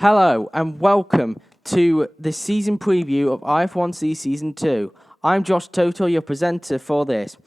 Hello and welcome to the season preview of IF1C Season 2. I'm Josh Toto, your presenter for this.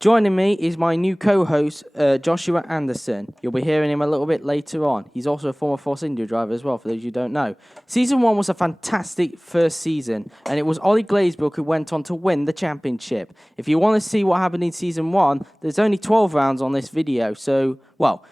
Joining me is my new co-host, Joshua Anderson. You'll be hearing him a little bit later on. He's also a former Force India driver as well, for those who don't know. Season 1 was a fantastic first season, and it was Ollie Glazebrook who went on to win the championship. If you want to see what happened in Season 1, there's only 12 rounds on this video, so, well,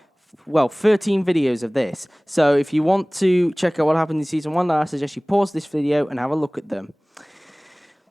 13 videos of this. So if you want to check out what happened in Season 1, I suggest you pause this video and have a look at them.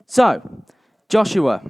So, Joshua,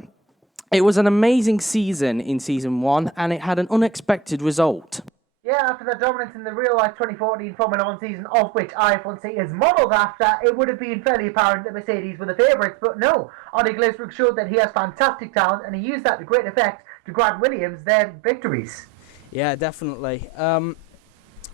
it was an amazing season in Season 1, and it had an unexpected result. Yeah, after the dominance in the real-life 2014 Formula 1 season, of which IF1C is modelled after, it would have been fairly apparent that Mercedes were the favourites, but no. Ollie Glazebrook showed that he has fantastic talent, and he used that to great effect to grant Williams their victories. Yeah, definitely.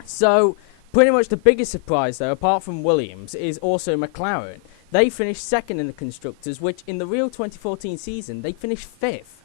So, pretty much the biggest surprise, though, apart from Williams, is also McLaren. They finished second in the Constructors, which in the real 2014 season, they finished fifth.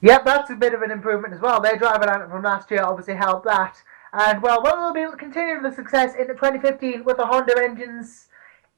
Yep, that's a bit of an improvement as well. Their driver lineup from last year obviously helped that. And, well, whether they'll be able to continue the success into 2015 with the Honda engines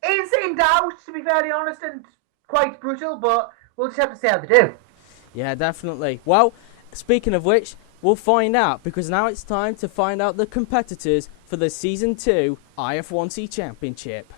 is in doubt, to be fairly honest, and quite brutal, but we'll just have to see how they do. Yeah, definitely. Well, speaking of which, we'll find out, because now it's time to find out the competitors for the Season 2 IF1C Championship.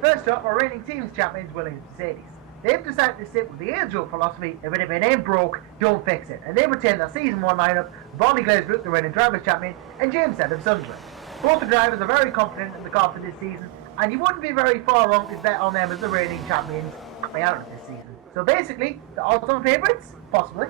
First up, our reigning teams champions, Williams Mercedes. They've decided to stick with the age-old philosophy of if it ain't broke, don't fix it. And they retain their Season 1 lineup, Ollie Glazebrook, the reigning drivers' champion, and James Head of Sunderland. Both the drivers are very confident in the car for this season, and you wouldn't be very far wrong to bet on them as the reigning champions coming out of this season. So basically, the odds-on favourites? Possibly.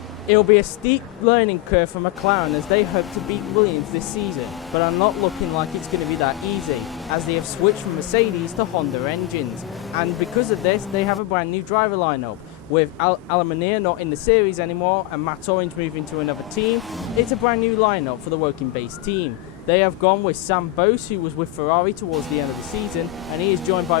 It'll be a steep learning curve for McLaren as they hope to beat Williams this season, but are not looking like it's going to be that easy, as they have switched from Mercedes to Honda engines. And because of this, they have a brand new driver lineup, with Alamanier not in the series anymore and Matt Orange moving to another team. It's a brand new lineup for the Woking based team. They have gone with Sam Bose, who was with Ferrari towards the end of the season, and he is joined by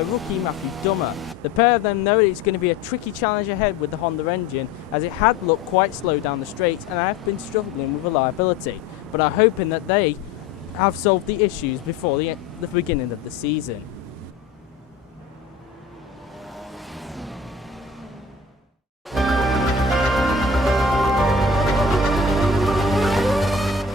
rookie Matthew Dummer. The pair of them know that it's going to be a tricky challenge ahead with the Honda engine, as it had looked quite slow down the straight and have been struggling with reliability, but are hoping that they have solved the issues before the beginning of the season.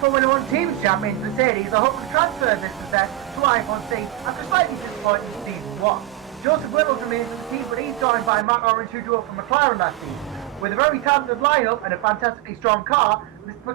Formula 1 Teams champions Mercedes are hoping to transfer this success to IF1C after slightly disappointing Season 1. Joseph Whittles remains in the team, but he's joined by Matt Orange, who drove for McLaren last season. With a very talented lineup and a fantastically strong car,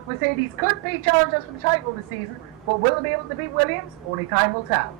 Mercedes could be challengers for the title this season, but will they be able to beat Williams? Only time will tell.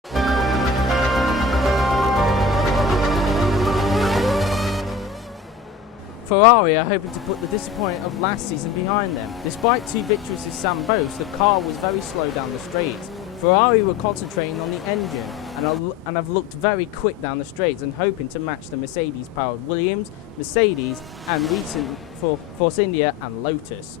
Ferrari are hoping to put the disappointment of last season behind them. Despite 2 victories with Sam Bose, the car was very slow down the straights. Ferrari were concentrating on the engine and have looked very quick down the straights and hoping to match the Mercedes-powered Williams, Mercedes and recent Force India and Lotus.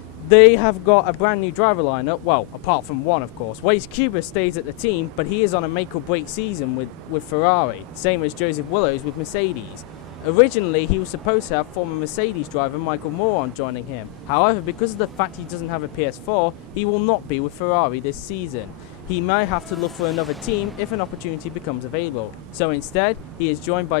They have got a brand new driver lineup, well, apart from one of course. Waze Cuba stays at the team, but he is on a make or break season with Ferrari, same as Joseph Willows with Mercedes. Originally, he was supposed to have former Mercedes driver Michael Moron joining him. However, because of the fact he doesn't have a PS4, he will not be with Ferrari this season. He may have to look for another team if an opportunity becomes available. So instead, he is joined by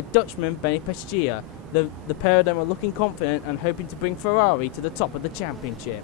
Dutchman Benny Pescia. The pair of them are looking confident and hoping to bring Ferrari to the top of the championship.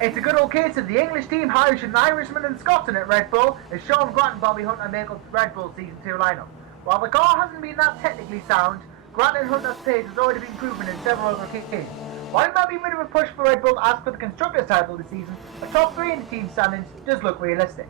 It's a good old case of the English team Irish and Irishman and Scotsman at Red Bull as Sean Grant and Bobby Hunter make up the Red Bull Season 2 lineup. While the car hasn't been that technically sound, Grant and Hunter's pace has already been proven in several other occasions. While it might be a bit of a push for Red Bull to ask for the Constructors' title this season, a top 3 in the team standings does look realistic.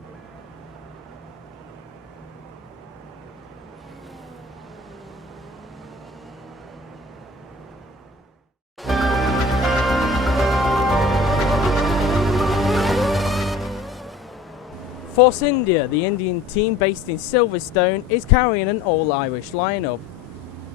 Force India, the Indian team based in Silverstone, is carrying an all-Irish lineup.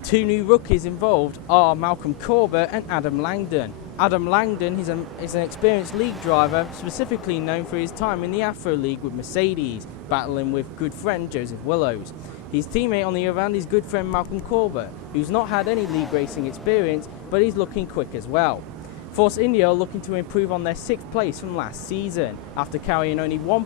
Two new rookies involved are Malcolm Corbett and Adam Langdon. Adam Langdon is an experienced league driver, specifically known for his time in the Afro League with Mercedes, battling with good friend Joseph Willows. His teammate on the other hand is good friend Malcolm Corbett, who's not had any league racing experience, but he's looking quick as well. Force India are looking to improve on their 6th place from last season. After carrying only one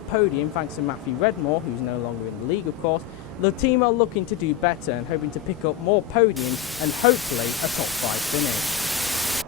podium thanks to Matthew Redmore, who's no longer in the league of course, the team are looking to do better and hoping to pick up more podiums and hopefully a top 5 finish.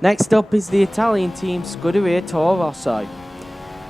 Next up is the Italian team Scuderia Toro Rosso.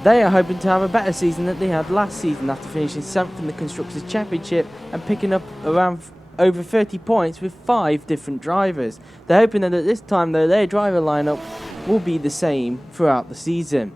They are hoping to have a better season than they had last season after finishing 7th in the Constructors' Championship and picking up around over 30 points with 5 different drivers. They're hoping that at this time though their driver lineup will be the same throughout the season.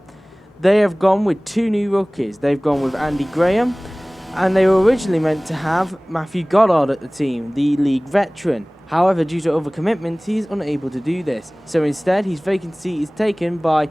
They have gone with 2 new rookies. They've gone with Andy Graham, and they were originally meant to have Matthew Goddard at the team, the league veteran. However, due to other commitments, he is unable to do this. So instead, his vacancy is taken by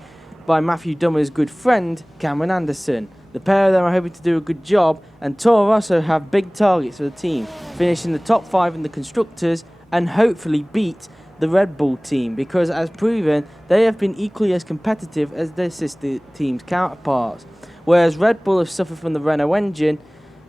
Matthew Dummer's good friend, Cameron Anderson. The pair of them are hoping to do a good job, and Toro Rosso have big targets for the team, finishing the top 5 in the Constructors and hopefully beat the Red Bull team, because as proven, they have been equally as competitive as their sister team's counterparts. Whereas Red Bull have suffered from the Renault engine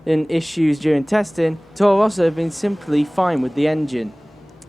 in issues during testing, Toro Rosso have been simply fine with the engine.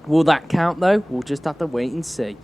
Will that count though? We'll just have to wait and see.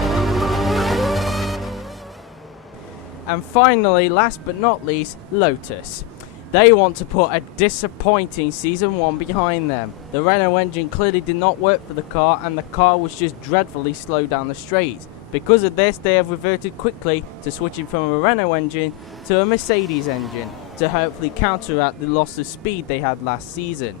And finally, last but not least, Lotus. They want to put a disappointing Season 1 behind them. The Renault engine clearly did not work for the car, and the car was just dreadfully slow down the straight. Because of this, they have reverted quickly to switching from a Renault engine to a Mercedes engine to hopefully counteract the loss of speed they had last season.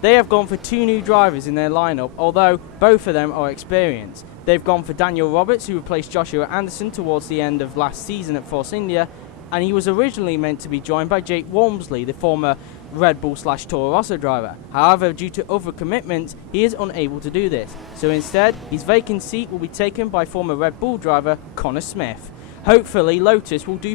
They have gone for 2 new drivers in their lineup, although both of them are experienced. They've gone for Daniel Roberts, who replaced Joshua Anderson towards the end of last season at Force India, and he was originally meant to be joined by Jake Walmsley, the former Red Bull/Toro Rosso driver. However, due to other commitments, he is unable to do this. So instead, his vacant seat will be taken by former Red Bull driver Connor Smith. Hopefully, Lotus will do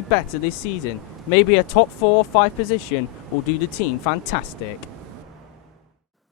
better this season. Maybe a top 4 or 5 position will do the team fantastic.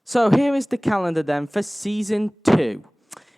So here is the calendar then for Season 2.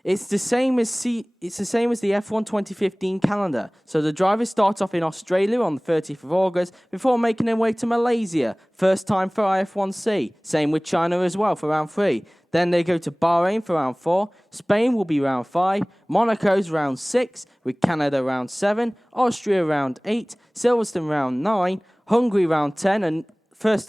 It's the same as the F1 2015 calendar. So the drivers start off in Australia on the 30th of August before making their way to Malaysia. First time for IF1C. Same with China as well for round 3. Then they go to Bahrain for round 4. Spain will be round 5. Monaco's round 6. With Canada round 7. Austria round 8. Silverstone round 9. Hungary round 10. And first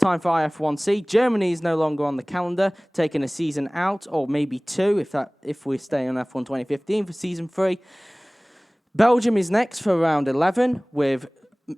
time for IF1C. Germany is no longer on the calendar, taking a season out, or maybe 2 if we stay on F1 2015 for Season 3. Belgium is next for round 11, with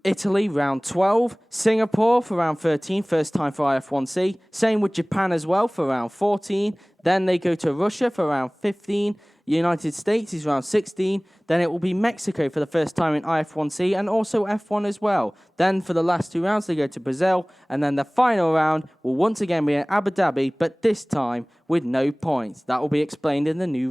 Italy round 12. Singapore for round 13, first time for IF1C. Same with Japan as well for round 14. Then they go to Russia for round 15. United States is round 16. Then it will be Mexico for the first time in IF1C and also F1 as well. Then for the last 2 rounds they go to Brazil, and then the final round will once again be in Abu Dhabi, but this time with no points. That will be explained in the new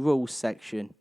rules section.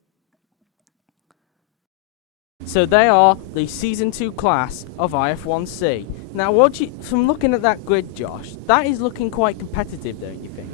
So they are the Season 2 class of IF1C. Now, from looking at that grid, Josh, that is looking quite competitive, don't you think?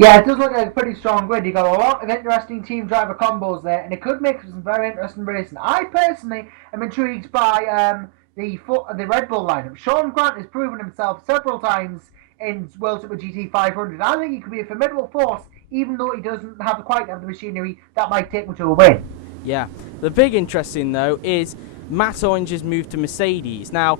Yeah, it does look like a pretty strong grid. You got a lot of interesting team driver combos there, and it could make some very interesting racing. I personally am intrigued by the Red Bull lineup. Sean Grant has proven himself several times in World Super GT 500. I think he could be a formidable force, even though he doesn't quite have the machinery that might take him to a win. Yeah, the big interesting though is Matt Orange's move to Mercedes. Now,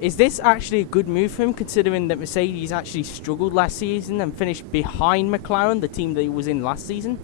is this actually a good move for him, considering that Mercedes actually struggled last season and finished behind McLaren, the team that he was in last season?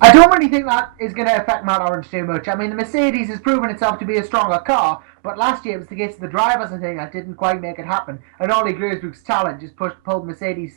I don't really think that is going to affect Matt Orange too much. I mean, the Mercedes has proven itself to be a stronger car, but last year it was the case of the drivers, I think, that didn't quite make it happen. And Ollie Grosbrook's talent just pulled Mercedes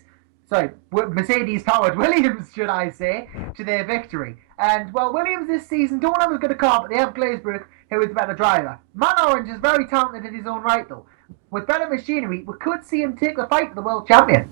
Mercedes-powered Williams, should I say, to their victory. And, well, Williams this season don't have as good a car, but they have Glazebrook, who is the better driver. Man Orange is very talented in his own right, though. With better machinery, we could see him take the fight to the world champion.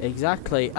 Exactly.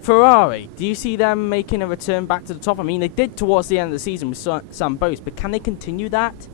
Ferrari, do you see them making a return back to the top? I mean, they did towards the end of the season with Sam Bose, but can they continue that?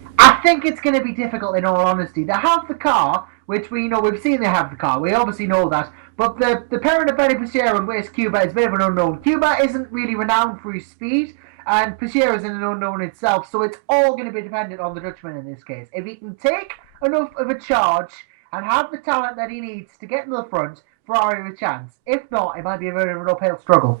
I think it's going to be difficult, in all honesty. They have the car, which we've seen they have the car. We obviously know that. But the parent of Benny Pichero and West Cuba is a bit of an unknown. Cuba isn't really renowned for his speed, and Pichero is an unknown itself. So it's all going to be dependent on the Dutchman in this case. If he can take enough of a charge and have the talent that he needs to get to the front, Ferrari have a chance. If not, it might be a very uphill struggle.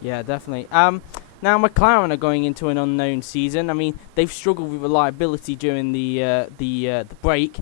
Yeah, definitely. Now McLaren are going into an unknown season. I mean, they've struggled with reliability during the break,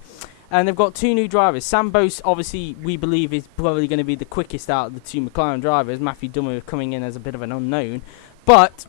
and they've got two new drivers. Sam Bose, obviously, we believe is probably going to be the quickest out of the two McLaren drivers. Matthew Dummer coming in as a bit of an unknown. But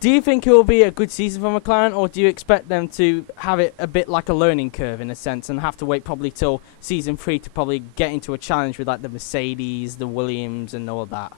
do you think it will be a good season for McLaren, or do you expect them to have it a bit like a learning curve in a sense and have to wait probably till season 3 to probably get into a challenge with like the Mercedes, the Williams, and all that?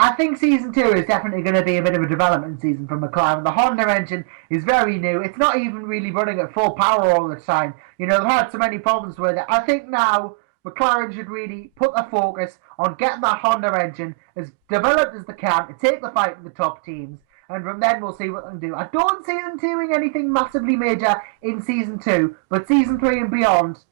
I think Season 2 is definitely going to be a bit of a development season for McLaren. The Honda engine is very new. It's not even really running at full power all the time. You know, they've had so many problems with it. I think now McLaren should really put their focus on getting that Honda engine as developed as they can to take the fight with the top teams. And from then we'll see what they can do. I don't see them doing anything massively major in Season 2, but Season 3 and beyond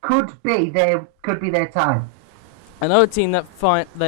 could be their time. Another team that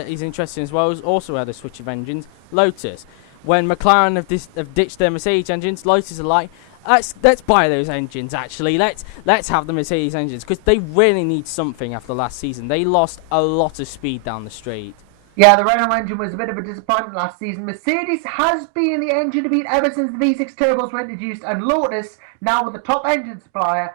is interesting as well has also had a switch of engines, Lotus. When McLaren have ditched their Mercedes engines, Lotus are like, let's buy those engines actually. Let's have the Mercedes engines, because they really need something after last season. They lost a lot of speed down the straight. Yeah, the Renault engine was a bit of a disappointment last season. Mercedes has been the engine to beat ever since the V6 turbos were introduced, and Lotus, now with the top engine supplier,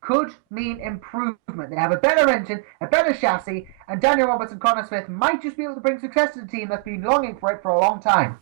could mean improvement. They have a better engine, a better chassis, and Daniel Roberts and Connor Smith might just be able to bring success to the team that's been longing for it for a long time.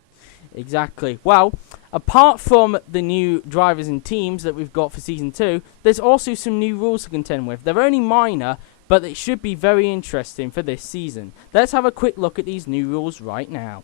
Exactly. Well, apart from the new drivers and teams that we've got for Season 2, there's also some new rules to contend with. They're only minor, but it should be very interesting for this season. Let's have a quick look at these new rules right now.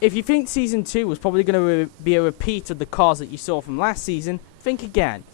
If you think Season 2 was probably going to be a repeat of the cars that you saw from last season, think again.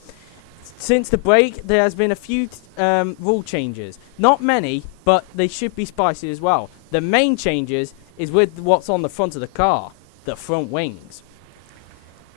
Since the break, there has been a few rule changes. Not many, but they should be spicy as well. The main changes is with what's on the front of the car, the front wings.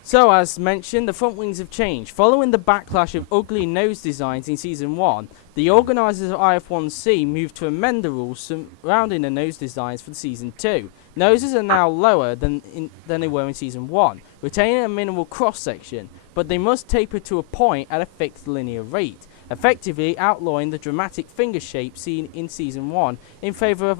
So, as mentioned, the front wings have changed. Following the backlash of ugly nose designs in Season 1, the organisers of IF1C moved to amend the rules surrounding the nose designs for Season 2. Noses are now lower than they were in Season 1, retaining a minimal cross-section, but they must taper to a point at a fixed linear rate, effectively outlawing the dramatic finger shape seen in Season 1 in favour of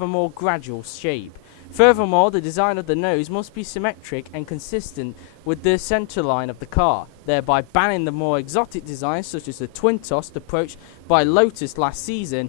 a more gradual shape. Furthermore, the design of the nose must be symmetric and consistent with the centre line of the car, thereby banning the more exotic designs such as the twin tossed approach by Lotus last season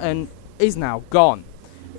and is now gone.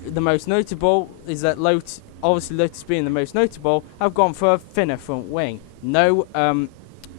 The most notable is that Lotus being the most notable, have gone for a thinner front wing. No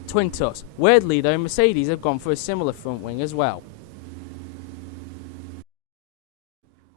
twin toss. Weirdly though, Mercedes have gone for a similar front wing as well.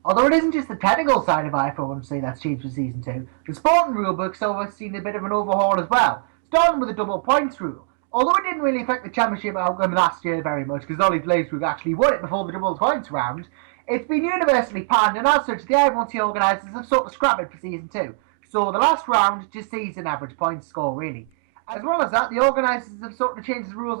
Although it isn't just the technical side of IF1C that's changed for Season 2, the sporting rulebook's has seen a bit of an overhaul as well, starting with the double points rule. Although it didn't really affect the championship outcome last year very much, because Ollie Glazebrook actually won it before the double points round, it's been universally panned, and as such, the IF1C organisers have sort of scrapped it for Season 2. So the last round just sees an average point score, really. As well as that, the organisers have sort of changed the rules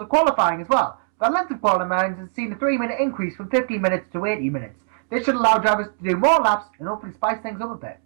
of qualifying as well. The length of qualifying has seen a 3-minute increase from 15 minutes to 80 minutes. This should allow drivers to do more laps and hopefully spice things up a bit.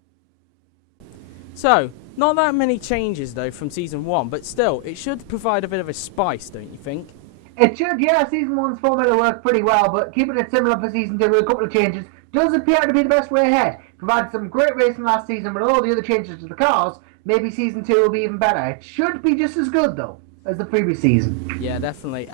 So, not that many changes though from Season 1, but still, it should provide a bit of a spice, don't you think? It should, yeah. Season 1's formula worked pretty well, but keeping it similar for Season 2 with a couple of changes does appear to be the best way ahead. Provided some great racing last season with all the other changes to the cars, maybe Season 2 will be even better. It should be just as good though as the previous season. Yeah, definitely.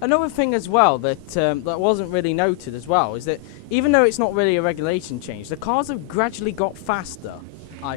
Another thing as well that wasn't really noted as well is that even though it's not really a regulation change, the cars have gradually got faster.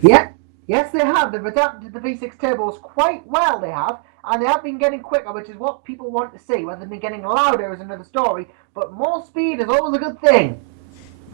Yeah, yes they have. They've adapted to the V6 turbos quite well, they have. And they have been getting quicker, which is what people want to see. Whether they've been getting louder is another story, but more speed is always a good thing.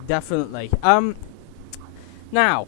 definitely. Now,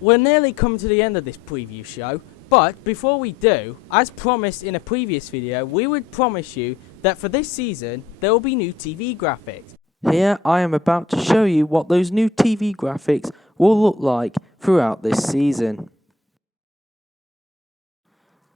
we're nearly coming to the end of this preview show, but before we do, as promised in a previous video, we would promise you that for this season, there will be new TV graphics. Here I am about to show you what those new TV graphics will look like throughout this season.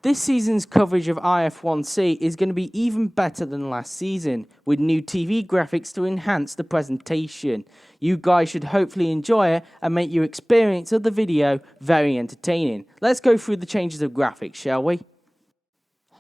This season's coverage of IF1C is going to be even better than last season, with new TV graphics to enhance the presentation. You guys should hopefully enjoy it and make your experience of the video very entertaining. Let's go through the changes of graphics, shall we?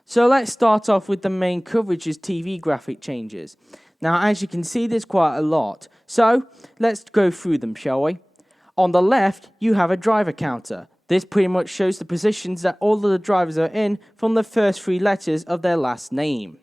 So let's start off with the main coverage's TV graphic changes. Now, as you can see, there's quite a lot. So let's go through them, shall we? On the left, you have a driver counter. This pretty much shows the positions that all of the drivers are in from the first 3 letters of their last name.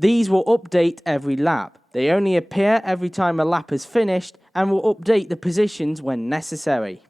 These will update every lap. They only appear every time a lap is finished and will update the positions when necessary.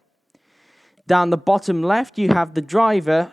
Down the bottom left, you have the driver's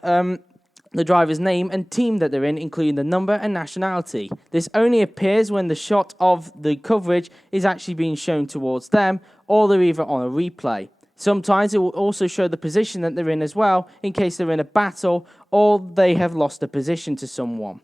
name and team that they're in, including the number and nationality. This only appears when the shot of the coverage is actually being shown towards them, or they're either on a replay. Sometimes it will also show the position that they're in as well, in case they're in a battle or they have lost a position to someone.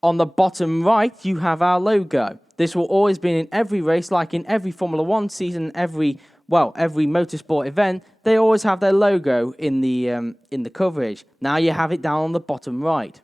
On the bottom right, you have our logo. This will always be in every race, like in every Formula 1 season, every motorsport event. They always have their logo in the coverage. Now you have it down on the bottom right.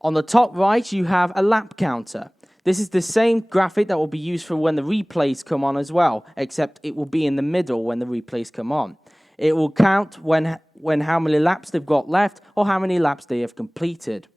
On the top right, you have a lap counter. This is the same graphic that will be used for when the replays come on as well, except it will be in the middle when the replays come on. It will count when how many laps they've got left or how many laps they have completed.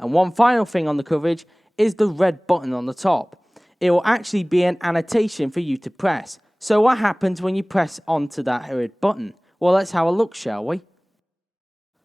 And one final thing on the coverage is the red button on the top. It will actually be an annotation for you to press. So what happens when you press onto that red button? Well, let's have a look, shall we?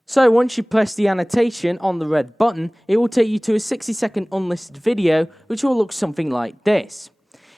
So once you press the annotation on the red button, it will take you to a 60-second unlisted video, which will look something like this.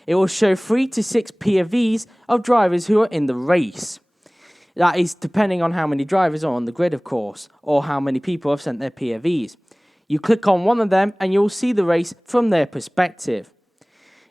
It will show 3 to 6 POVs of drivers who are in the race. That is depending on how many drivers are on the grid, of course, or how many people have sent their POVs. You click on one of them and you'll see the race from their perspective.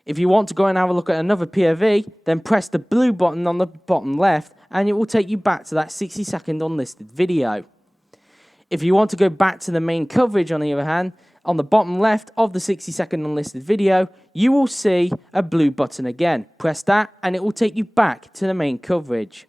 If you want to go and have a look at another POV, then press the blue button on the bottom left and it will take you back to that 60-second unlisted video. If you want to go back to the main coverage, on the other hand, on the bottom left of the 60-second unlisted video, you will see a blue button again. Press that and it will take you back to the main coverage.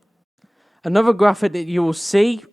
Another graphic that you will see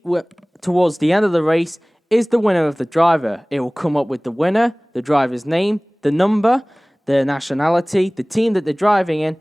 towards the end of the race is the winner of the driver. It will come up with the winner, the driver's name, the number, their nationality, the team that they're driving in,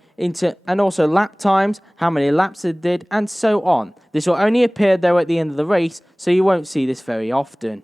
and also lap times, how many laps they did, and so on. This will only appear though at the end of the race, so you won't see this very often.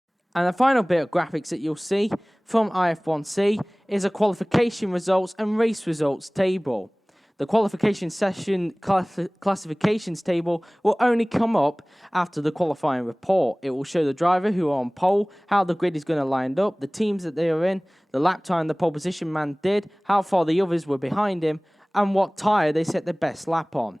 And the final bit of graphics that you'll see from IF1C is a qualification results and race results table. The qualification session classifications table will only come up after the qualifying report. It will show the driver who are on pole, how the grid is going to line up, the teams that they are in, the lap time the pole position man did, how far the others were behind him, and what tyre they set their best lap on.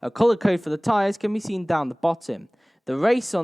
A colour code for the tyres can be seen down the bottom. The race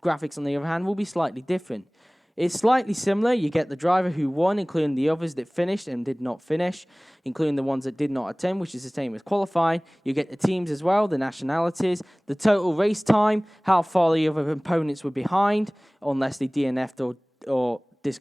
graphics, on the other hand, will be slightly different. It's slightly similar. You get the driver who won, including the others that finished and did not finish, including the ones that did not attend, which is the same as qualifying. You get the teams as well, the nationalities, the total race time, how far the other opponents were behind, unless they DNF'd or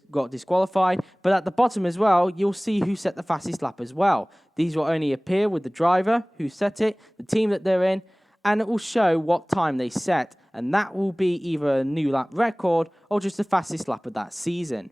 got disqualified. But at the bottom as well, you'll see who set the fastest lap as well. These will only appear with the driver who set it, the team that they're in, and it will show what time they set, and that will be either a new lap record or just the fastest lap of that season.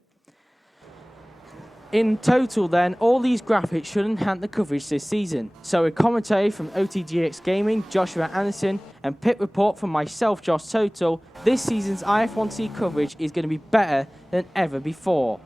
In total then, all these graphics should enhance the coverage this season. So a commentary from OTGX Gaming, Joshua Anderson, and pit report from myself, Josh Total, this season's IF1C coverage is going to be better than ever before.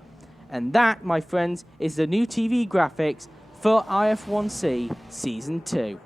And that, my friends, is the new TV graphics for IF1C Season 2.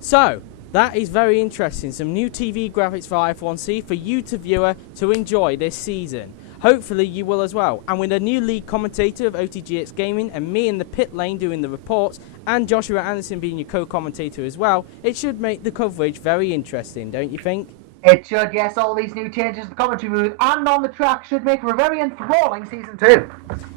So, that is very interesting. Some new TV graphics for IF1C for you, the viewer, to enjoy this season. Hopefully you will as well. And with a new lead commentator of OTGX Gaming and me in the pit lane doing the reports and Joshua Anderson being your co-commentator as well, it should make the coverage very interesting, don't you think? It should, yes. All these new changes in the commentary booth and on the track should make for a very enthralling season 2.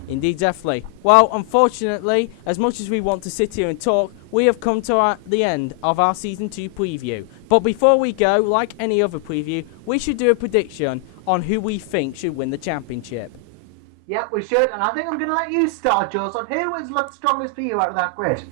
Indeed, definitely. Well, unfortunately, as much as we want to sit here and talk, we have come to the end of our Season 2 preview. But before we go, like any other preview, we should do a prediction on who we think should win the championship. Yep, we should. And I think I'm going to let you start, Jules, on who has looked strongest for you out of that grid.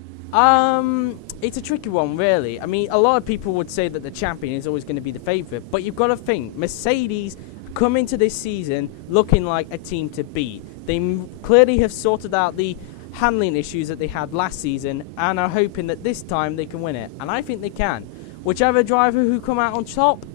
It's a tricky one, really. I mean, a lot of people would say that the champion is always going to be the favourite, but you've got to think, Mercedes come into this season looking like a team to beat. They clearly have sorted out the handling issues that they had last season and are hoping that this time they can win it, and I think they can. Whichever driver who come out on top,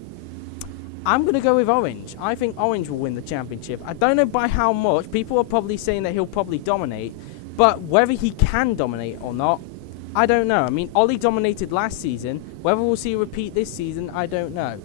I'm going to go with Orange. I think Orange will win the championship. I don't know by how much. People are probably saying that he'll probably dominate, but whether he can dominate or not, I don't know. I mean, Ollie dominated last season. Whether we'll see a repeat this season, I don't know.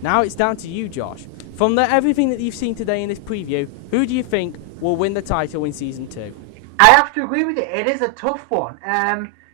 Now it's down to you, Josh. From everything that you've seen today in this preview, who do you think will win the title in Season 2? I have to agree with you. It is a tough one.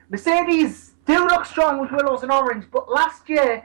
Mercedes do look strong with Willows and Orange, but last year,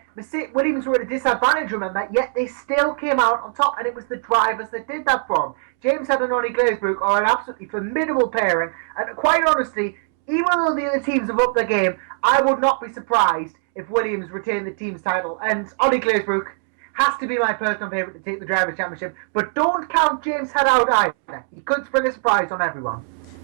Williams were at a disadvantage, remember, yet they still came out on top, and it was the drivers that did that for them. James Head and Ollie Glazebrook are an absolutely formidable pairing, and quite honestly, even though the other teams have upped their game, I would not be surprised if Williams retained the team's title. And Ollie Glazebrook has to be my personal favourite to take the Drivers' Championship. But don't count James Head out either. He could spring a surprise on everyone.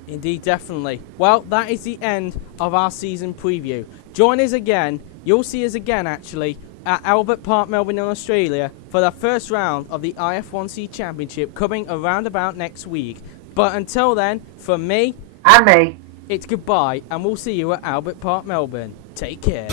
Indeed, definitely. Well, that is the end of our season preview. Join us again. You'll see us again, actually, at Albert Park, Melbourne in Australia for the first round of the IF1C Championship coming around about next week. But until then, from me and me, it's goodbye, and we'll see you at Albert Park, Melbourne. Take care.